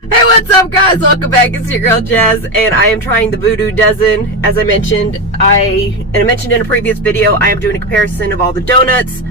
Hey, what's up, guys? Welcome back. It's your girl Jazz, and I am trying the Voodoo Dozen. As I mentioned, I mentioned in a previous video, I am doing a comparison of all the donuts.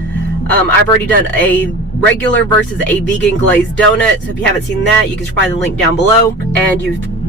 I've already done a regular versus a vegan glazed donut, so if you haven't seen that, you can find the link down below. And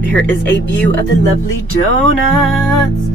here is a view of the lovely donuts.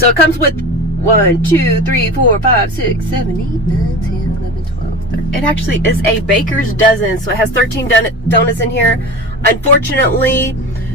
So it comes with 1, 2, 3, 4, 5, 6, 7, 8, 9, 10, 11, 12, 13. It actually is a baker's dozen, so it has 13 donuts in here. Unfortunately,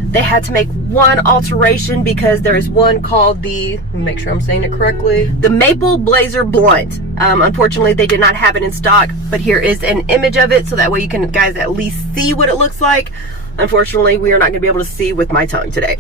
they had to make one alteration because there is one called the, let me make sure I'm saying it correctly, the Maple Blazer Blunt. Unfortunately, they did not have it in stock, but here is an image of it so that way you can guys at least see what it looks like. Unfortunately, we are not going to be able to see with my tongue today.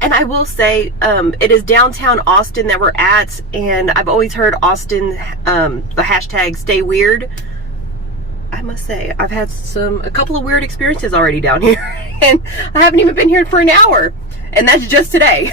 And I will say, it is downtown Austin that we're at, and I've always heard Austin, the hashtag stay weird. I must say, I've had a couple of weird experiences already down here, and I haven't even been here for an hour, and that's just today.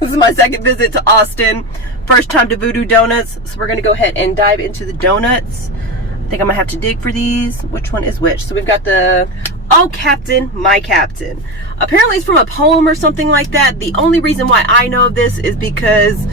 This is my second visit to Austin, first time to Voodoo Donuts, so we're going to go ahead and dive into the donuts. I think I'm gonna have to dig for these. Which one is which? So we've got the Oh Captain, My Captain. Apparently it's from a poem or something like that. The only reason why I know of this is because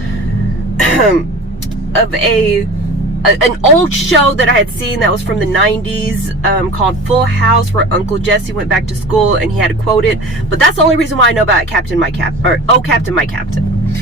of an old show that I had seen that was from the 90s called Full House, where Uncle Jesse went back to school and he had to quote it. But that's the only reason why I know about Captain, My Captain, or Oh Captain, My Captain.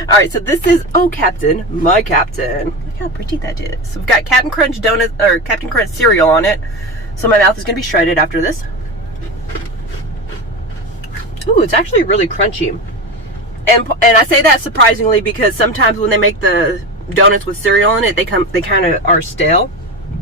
Alright, so this is Oh Captain, My Captain. Look how pretty that is. So we've got Captain Crunch donuts, or Captain Crunch cereal on it. So my mouth is going to be shredded after this. Ooh, it's actually really crunchy. And I say that surprisingly because sometimes when they make the donuts with cereal in it, they kind of are stale.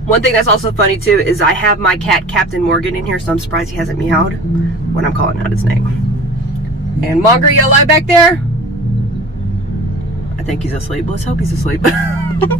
One thing that's also funny too is I have my cat Captain Morgan in here, so I'm surprised he hasn't meowed when I'm calling out his name. And Monger, you alive back there? I think he's asleep. Let's hope he's asleep. Alright,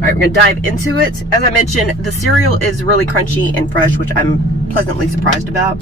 we're gonna dive into it. As I mentioned, the cereal is really crunchy and fresh, which I'm pleasantly surprised about.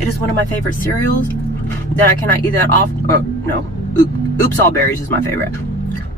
It is one of my favorite cereals that I cannot eat that off. Oh, no. Oops All Berries is my favorite.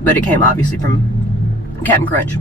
But it came obviously from Captain Crunch.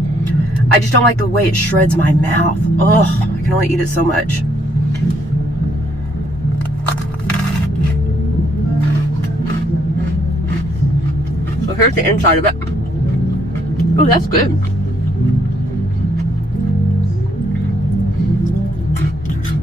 I just don't like the way it shreds my mouth. Oh, I can only eat it so much. So here's the inside of it. Oh, that's good.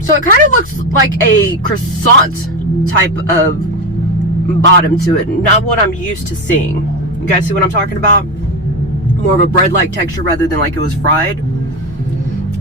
So it kind of looks like a croissant type of bottom to it. Not what I'm used to seeing. You guys see what I'm talking about? More of a bread-like texture rather than like it was fried.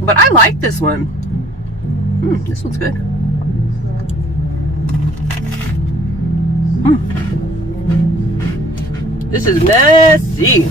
But I like this one. This one's good. This is messy.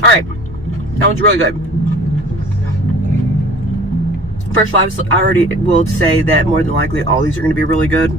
Alright, that one's really good. First of all, I already will say that more than likely all these are going to be really good.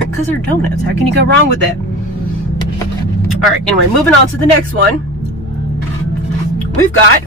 Because they're donuts. How can you go wrong with that? Alright, anyway, moving on to the next one. We've got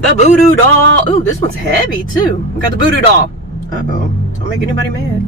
the Voodoo Doll. Ooh, this one's heavy too. We got the Voodoo Doll. Uh-oh, don't make anybody mad.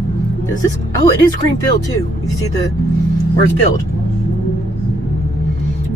Is this, oh, it is cream filled too. You see the, where it's filled.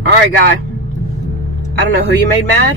Alright, guy. I don't know who you made mad,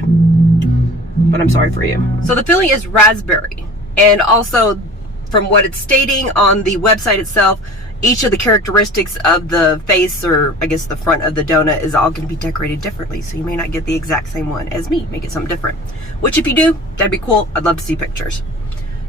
but I'm sorry for you. So the filling is raspberry. And also, from what it's stating on the website itself, each of the characteristics of the face, or I guess the front of the donut, is all going to be decorated differently. So you may not get the exact same one as me. Make it something different. Which if you do, that'd be cool. I'd love to see pictures.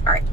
Alright.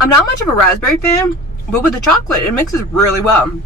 I'm not much of a raspberry fan, but with the chocolate, it mixes really well.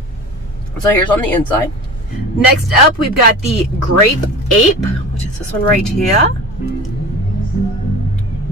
So here's on the inside. Next up, we've got the Grape Ape, which is this one right here.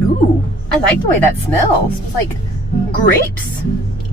Ooh, I like the way that smells. It's like grapes,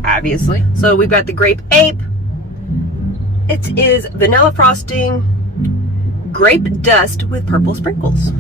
obviously. So we've got the Grape Ape. It is vanilla frosting, grape dust with purple sprinkles.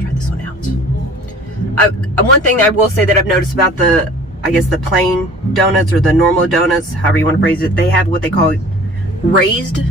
Try this one out. One thing I will say that I've noticed about the, I guess the plain donuts or the normal donuts, however you want to phrase it, they have what they call raised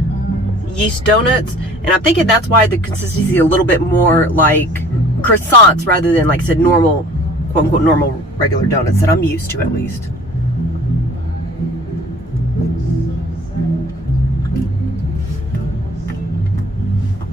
yeast donuts, and I'm thinking that's why the consistency is a little bit more like croissants rather than, like I said, normal, quote unquote, normal regular donuts that I'm used to, at least.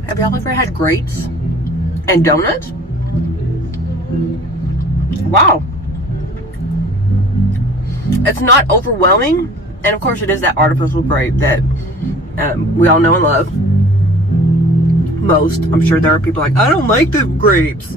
Have y'all ever had grapes and donuts? Wow. It's not overwhelming, and of course it is that artificial grape that we all know and love. Most. I'm sure there are people like, I don't like the grapes.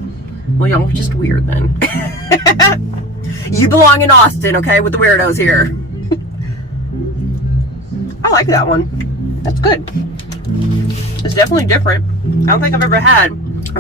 Well, y'all are just weird then. You belong in Austin, okay, with the weirdos here. I like that one. That's good. It's definitely different. I don't think I've ever had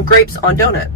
grapes on donut.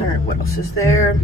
Alright, what else is there?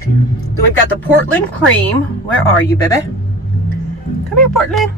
Then we've got the Portland cream. Where are you, baby? Come here, Portland.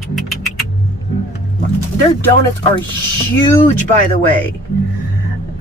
Their donuts are huge, by the way.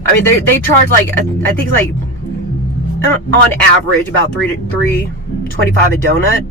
I mean, they charge like, I think it's like, on average, about $3.25 a donut.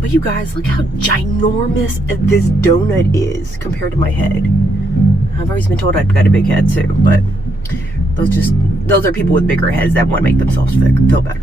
But you guys, look how ginormous this donut is compared to my head. I've always been told I've got a big head too, but those are people with bigger heads that want to make themselves feel better.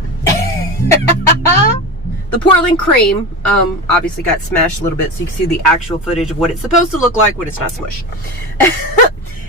The Portland cream obviously got smashed a little bit, so you can see the actual footage of what it's supposed to look like when it's not smushed.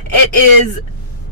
It is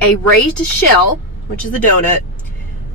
a raised shell, which is the donut,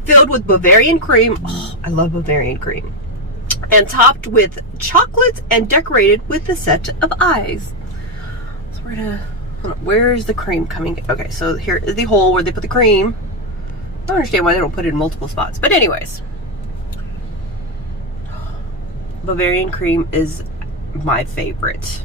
filled with Bavarian cream. Oh, I love Bavarian cream. And topped with chocolate and decorated with a set of eyes. So we're gonna, where is the cream coming? Okay, so here is the hole where they put the cream. I don't understand why they don't put it in multiple spots, but anyways. Bavarian cream is my favorite.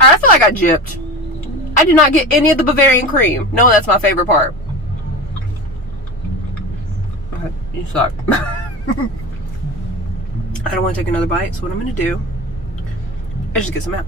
I feel like I gypped. I did not get any of the Bavarian cream. No, that's my favorite part. Okay, you suck. I don't want to take another bite, so what I'm going to do is just get some out.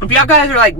If y'all guys are like,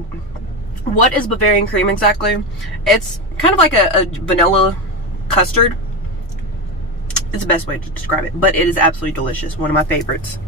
what is Bavarian cream exactly? It's kind of like a vanilla custard. It's the best way to describe it, but it is absolutely delicious. One of my favorites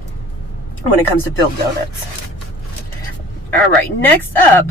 when it comes to filled donuts. All right, next up,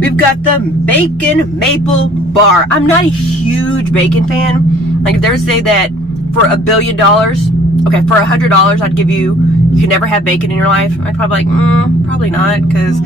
we've got the bacon maple bar. I'm not a huge bacon fan. Like if they were to say that for $1 billion, okay, for $100, I'd give you can never have bacon in your life. I'd probably like, probably not, because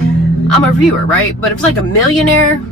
I'm a reviewer, right? But if it's like a millionaire,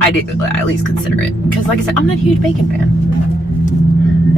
I'd at least consider it. Because like I said, I'm not a huge bacon fan.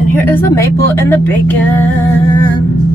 And here is the maple and the bacon.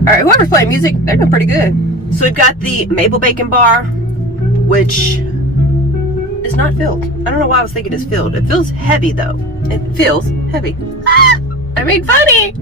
Alright, whoever's playing music, they're doing pretty good. So we've got the maple bacon bar, which is not filled. I don't know why I was thinking it's filled. It feels heavy though. It feels heavy. I made funny!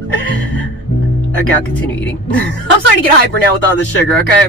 Okay, I'll continue eating. I'm starting to get hyper now with all this sugar, okay?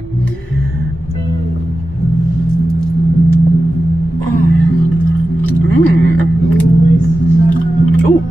Ooh.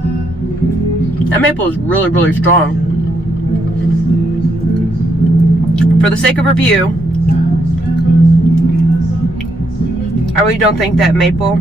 That maple is really, really strong. For the sake of review, I really don't think that maple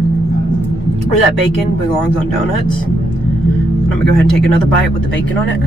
or that bacon belongs on donuts. I'm gonna go ahead and take another bite with the bacon on it.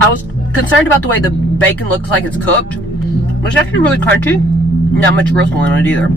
I was concerned about the way the bacon looks like it's cooked. It's actually really crunchy. Not much gristle on it either.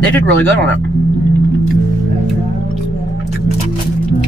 They did really good on it.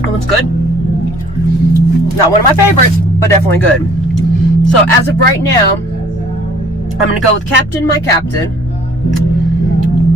That one's good. Not one of my favorites, but definitely good. So as of right now, I'm gonna go with Captain, my Captain.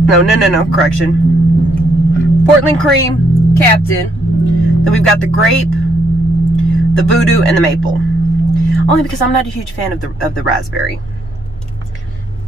No, correction. Portland cream, Captain. Then we've got the grape, the voodoo, and the maple. Only because I'm not a huge fan of the raspberry.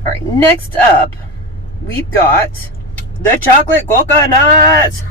All right, next up, we've got the chocolate coconut.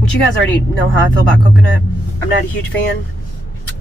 Which you guys already know how I feel about coconut. I'm not a huge fan.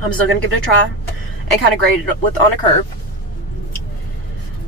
I'm still gonna give it a try and kind of grade it on a curve.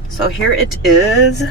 So here it is.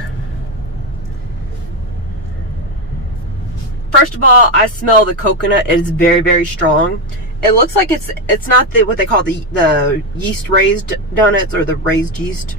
First of all, I smell the coconut. It is very, very strong. It looks like it's not what they call the yeast raised donuts or the raised yeast.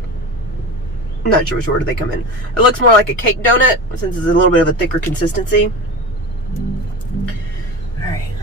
I'm not sure which order they come in. It looks more like a cake donut since it's a little bit of a thicker consistency. All right.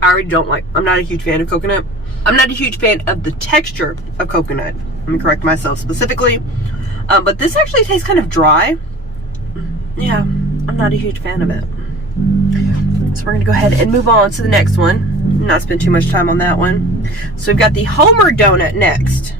I already don't like, I'm not a huge fan of coconut. I'm not a huge fan of the texture of coconut. Let me correct myself specifically. But this actually tastes kind of dry. Yeah, I'm not a huge fan of it. So we're gonna go ahead and move on to the next one. Not spend too much time on that one. So we've got the Homer donut next,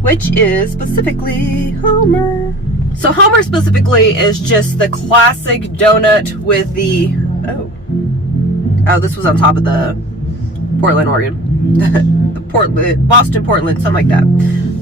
which is specifically Homer. So Homer specifically is just the classic donut with the, oh, this was on top of the Portland, Oregon. The Boston, Portland, something like that.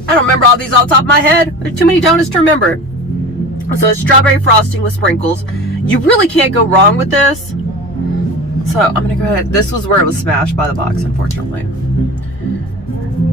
I don't remember all these off the top of my head. There's too many donuts to remember. So it's strawberry frosting with sprinkles. You really can't go wrong with this. So I'm gonna go ahead. This was where it was smashed by the box, unfortunately.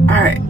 All right.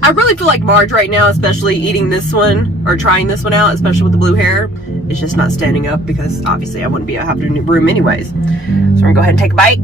I really feel like Marge right now, especially eating this one or trying this one out, especially with the blue hair. It's just not standing up because obviously I wouldn't be having a new room anyways. So we're gonna go ahead and take a bite.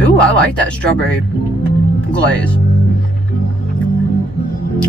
Ooh, I like that strawberry glaze.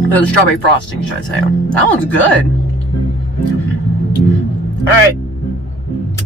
Or the strawberry frosting, should I say. That one's good. Alright.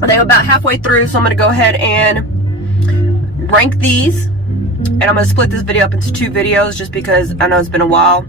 I think I'm about halfway through, so I'm gonna go ahead and rank these. And I'm gonna split this video up into 2 videos just because I know it's been a while.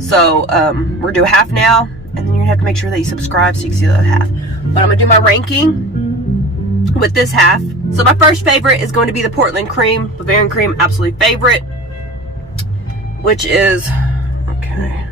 So we're gonna do half now, and then you're gonna have to make sure that you subscribe so you can see the other half. But I'm gonna do my ranking with this half. So my first favorite is going to be the Portland cream, Bavarian cream, absolute favorite, which is, okay,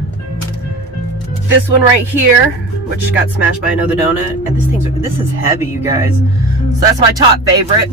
this one right here, which got smashed by another donut. And this is heavy, you guys. So that's my top favorite.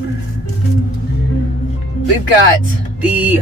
We've got the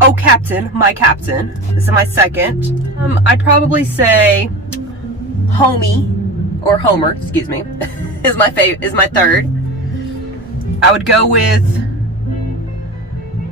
Oh Captain, my Captain. This is my second. I'd probably say Homie, or Homer, excuse me, is my third. I would go with,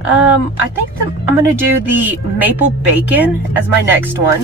I think I'm gonna do the maple bacon as my next one,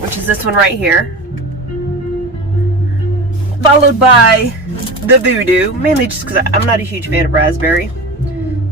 which is this one right here. Followed by the Voodoo, mainly just because I'm not a huge fan of raspberry.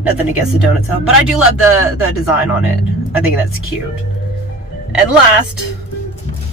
Nothing against the donut itself, but I do love the design on it. I think that's cute. And last,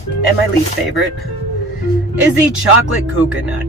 and my least favorite, is the chocolate coconut.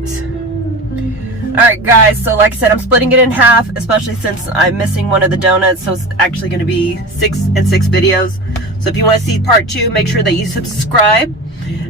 Alright guys, so like I said, I'm splitting it in half, especially since I'm missing one of the donuts, so it's actually going to be 6 videos. So if you want to see part 2, make sure that you subscribe,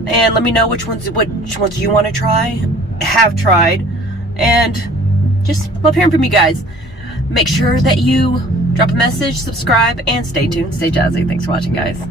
and let me know which ones you want to try, have tried, and just love hearing from you guys. Make sure that you drop a message, subscribe, and stay tuned, stay jazzy. Thanks for watching, guys.